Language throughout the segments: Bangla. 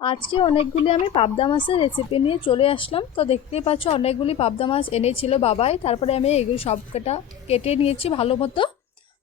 আজকে অনেকগুলি আমি পাবদা মাছের রেসিপি নিয়ে চলে আসলাম। তো দেখতেই পাচ্ছ অনেকগুলি পাবদা মাছ এনেছিল বাবাই। তারপরে আমি এগুলি সবকটা কেটে নিয়েছি ভালো মতো।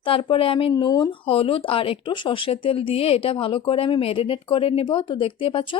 তারপরে আমি নুন, হলুদ আর একটু সর্ষের তেল দিয়ে এটা ভালো করে আমি ম্যারিনেট করে নেব। তো দেখতেই পাচ্ছ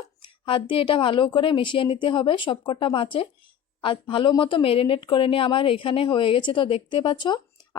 হাত দিয়ে এটা ভালো করে মিশিয়ে নিতে হবে সবকটা মাছে। আর ভালো মতো ম্যারিনেট করে নিয়ে আমার এখানে হয়ে গেছে, তো দেখতে পাচ্ছ।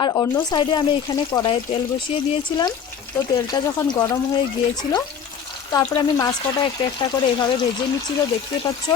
আর অন্য সাইডে আমি এখানে কড়াইয়ে তেল বসিয়ে দিয়েছিলাম। তো তেলটা যখন গরম হয়ে গিয়েছিল, তারপরে আমি মাছ কটা একটা একটা করে এভাবে ভেজে নিচ্ছিল, দেখতে পাচ্ছ।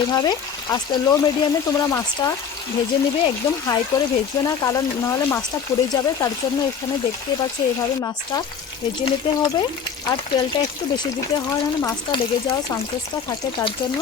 এইভাবে আস্তে লো মিডিয়ামে তোমরা মাছটা ভেজে নেবে, একদম হাই করে ভেজবে না, কারণ নাহলে মাছটা পুড়ে যাবে। তার জন্য এখানে দেখতে পাচ্ছ এইভাবে মাছটা ভেজে নিতে হবে। আর তেলটা একটু বেশি দিতে হয়, নাহলে মাছটা লেগে যাওয়ার চান্সেসটা থাকে, তার জন্য।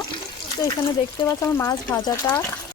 তো এখানে দেখতে পাচ্ছ আমার মাছ ভাজাটা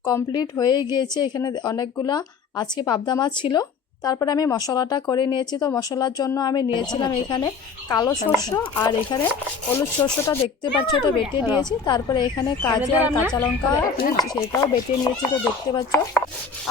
কমপ্লিট হয়ে গিয়েছে। এখানে অনেকগুলা আজকে পাবদা মাছ ছিল। তারপরে আমি মশলাটা করে নিয়েছি। তো মশলার জন্য আমি নিয়েছিলাম এখানে কালো সর্ষে আর এখানে হলুদ সর্ষেটা দেখতে পাচ্ছ, এটা বেটে নিয়েছি। তারপরে এখানে কাজু আর কাঁচা লঙ্কা নিয়েছি, সেটাও বেটে নিয়েছি, তো দেখতে পাচ্ছ।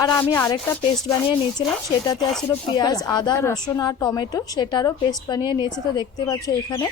আর আমি আরেকটা পেস্ট বানিয়ে নিয়েছিলাম, সেটাতে ছিল পেঁয়াজ, আদা, রসুন আর টমেটো, সেটারও পেস্ট বানিয়ে নিয়েছি। তো দেখতে পাচ্ছ এখানে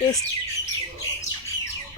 পেস্ট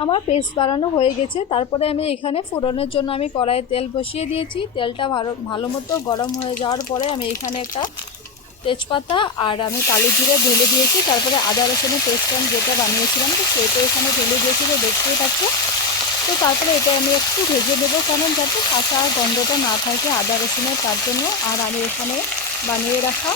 আমার পেস্ট বানানো হয়ে গেছে। তারপরে আমি এখানে ফোড়নের জন্য আমি কড়াইয়ে তেল বসিয়ে দিয়েছি। তেলটা ভালো মতো গরম হয়ে যাওয়ার পরে আমি এখানে একটা তেজপাতা আর আমি কালো জিরে ঢেলে দিয়েছি। তারপরে আদা রসুনের পেস্ট আমি যেটা বানিয়েছিলাম, তো সেটা এখানে ঢেলে দিয়েছি, তো দেখতেই পাচ্ছ। তো তারপরে এটা আমি একটু ভেজে দেবো, কারণ যাতে কাঁচা গন্ধটা না থাকে আদা রসুনের, তার জন্য। আর আমি এখানে বানিয়ে রাখা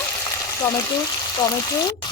টমেটো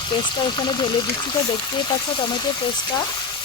পেস্টটা এখানে ঢেলে দিচ্ছি। তো দেখতেই পাচ্ছ টমেটো পেস্টটা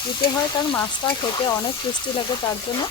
দিতে হয়, কারণ মাছটা খেতে অনেক টেস্টি লাগে, তার জন্য।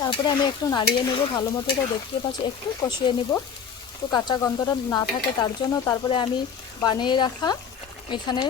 তারপরে আমি একটু নাড়িয়ে নেব ভালো মতো। তো দেখতে পাচ্ছি একটু কষিয়ে নেব, তো কাঁচা গন্ধটা না থাকে, তার জন্য। তারপরে আমি বানিয়ে রাখা এখানে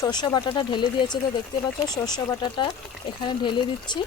সর্ষে বাটাটা ঢেলে দিয়েছি। তো দেখতে পাচ্ছ সর্ষে বাটাটা এখানে ঢেলে দিচ্ছি।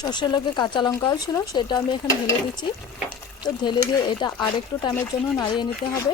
সর্ষের লগে কাঁচা লঙ্কাও ছিল, সেটা আমি এখানে ঢেলে দিচ্ছি। তো ঢেলে দিয়ে এটা আরেকটু টাইমের জন্য নাড়িয়ে নিতে হবে।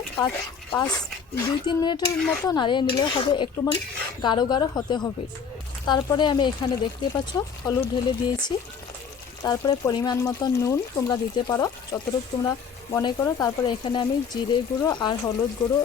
2-3 মিনিটের মতো নাড়িয়ে নিলেও হবে, একটু মানে গাঢ় গাঢ় হতে হবে। তারপরে আমি এখানে দেখতে পাচ্ছ হলুদ ঢেলে দিয়েছি। তারপরে পরিমাণ মতো নুন তোমরা দিতে পারো যতটুকু তোমরা মনে করো। তারপরে এখানে আমি জিরে গুঁড়ো আর হলুদ গুঁড়ো,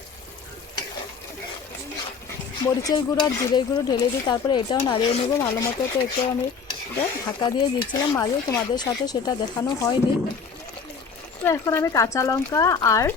মরিচের গুঁড়ো আর জিরের গুঁড়ো ঢেলে দিই। তারপরে এটাও নাড়িয়ে নেব ভালো মতো। তো এটাও আমি ঢাকা দিয়ে দিচ্ছিলাম মাঝে, তোমাদের সাথে সেটা দেখানো হয়নি। তো এখন আমি কাঁচা লঙ্কা আর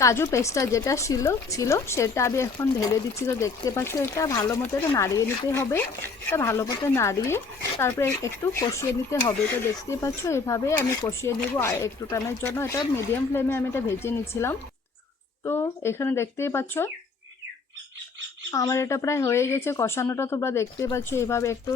কাজু পেস্টটা যেটা ছিল সেটা আমি এখন ঢেলে দিচ্ছি। তো দেখতে পাচ্ছ এটা ভালো মতো এটা নাড়িয়ে নিতে হবে। এটা ভালো মতো নাড়িয়ে তারপরে একটু কষিয়ে নিতে হবে। তো দেখতে পাচ্ছ এভাবে আমি কষিয়ে নেব আর একটু টাইমের জন্য। এটা মিডিয়াম ফ্লেমে আমি এটা ভেজে নিচ্ছিলাম। তো এখানে দেখতেই পাচ্ছ আমার এটা প্রায় হয়ে গেছে কষানোটা। তোমরা দেখতে পাচ্ছ এভাবে একটু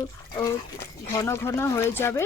ঘন ঘন হয়ে যাবে।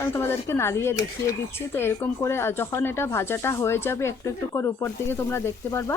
আমি তোমাদেরকে নাড়িয়ে দেখিয়ে দিচ্ছি। তো এরকম করে যখন এটা ভাজাটা হয়ে যাবে, একটু একটু করে উপর দিকে তোমরা দেখতে পারবা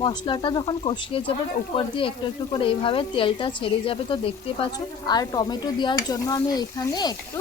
মশলাটা যখন কষিয়ে যাবে, উপর দিয়ে একটু একটু করে এইভাবে তেলটা ছেড়ে যাবে। তো দেখতে পাচ্ছ। আর টমেটো দেওয়ার জন্য আমি এখানে একটু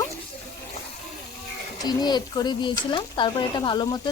চিনি এড করে দিয়েছিলাম। তারপর এটা ভালো মতো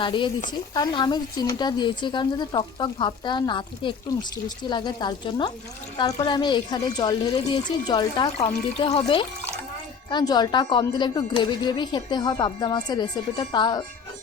নাড়িয়ে দিচ্ছি, কারণ আমি চিনিটা দিয়েছি কারণ যাতে টকটক ভাবটা না থাকে, একটু মিষ্টি মিষ্টি লাগে, তার জন্য। তারপরে আমি এখানে জল ঢেলে দিয়েছি। জলটা কম দিতে হবে, কারণ জলটা কম দিলে একটু গ্রেভি গ্রেভি খেতে হয় পাবদা মাছের রেসিপিটা,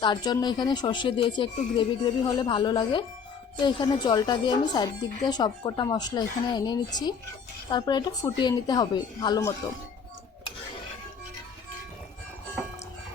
তার জন্য এখানে সর্ষে দিয়েছি, একটু গ্রেভি গ্রেভি হলে ভালো লাগে। তো এখানে জলটা দিয়ে আমি সাইড দিক দিয়ে সবকটা মশলা এখানে এনে নিচ্ছি। তারপরে এটা ফুটিয়ে নিতে হবে ভালো মতো।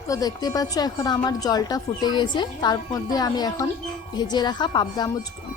তো দেখতে পাচ্ছ এখন আমার জলটা ফুটে গেছে। তার মধ্যে আমি এখন ভেজে রাখা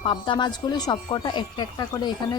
পাবদা মাছগুলি সবকটা একটা একটা করে এখানে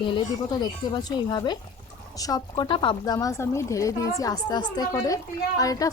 ঢেলে দিব। তো দেখতে পাচ্ছ এইভাবে সবকটা পাবদা মাছ আমি ঢেলে দিয়েছি আস্তে আস্তে করে। আর এটা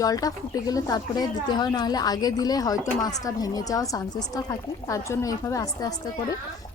জলটা ফুটে গেলে তারপরে দিতে হয়, নাহলে আগে দিলে হয়তো মাছটা ভেঙে যাওয়ার চান্সেসটা থাকে, তার জন্য এইভাবে আস্তে আস্তে করে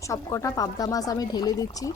সবকটা পাবদা মাছ আমি ঢেলে দিচ্ছি।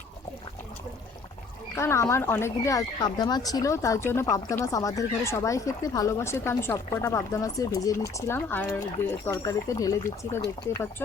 কারণ আমার অনেকগুলি পাবদা মাছ ছিল, তার জন্য পাবদা মাছ আমাদের ঘরে সবাই খেতে ভালোবাসে। তো আমি সবকটা পাবদা মাছ ভেজে নিচ্ছিলাম আর তরকারিতে ঢেলে দিচ্ছি। তো দেখতেই পাচ্ছ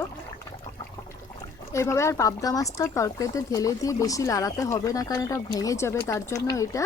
এইভাবে। আর পাবদা মাছটা তরকারিতে ঢেলে দিয়ে বেশি লাড়াতে হবে না, কারণ এটা ভেঙে যাবে, তার জন্য এটা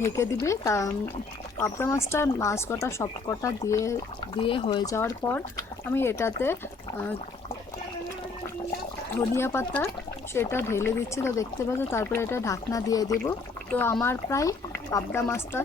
ঢেকে দিবে। পাবদা মাছ কটা সবকটা দিয়ে হয়ে যাওয়ার পর আমি এটাতে ধনিয়া পাতা সেটা ঢেলে দিচ্ছি। তো দেখতে পাচ্ছ। তারপরে এটা ঢাকনা দিয়ে দেব। তো আমার প্রায় পাবদা মাছটা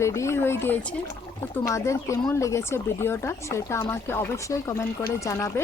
রেডি হয়ে গিয়েছে। তো তোমাদের কেমন লেগেছে ভিডিওটা সেটা আমাকে অবশ্যই কমেন্ট করে জানাবে।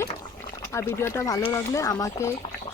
আর ভিডিওটা ভালো লাগলে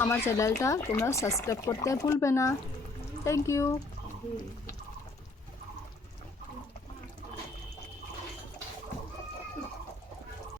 আমার চ্যানেলটা তোমরা সাবস্ক্রাইব করতে ভুলবে না। Thank you.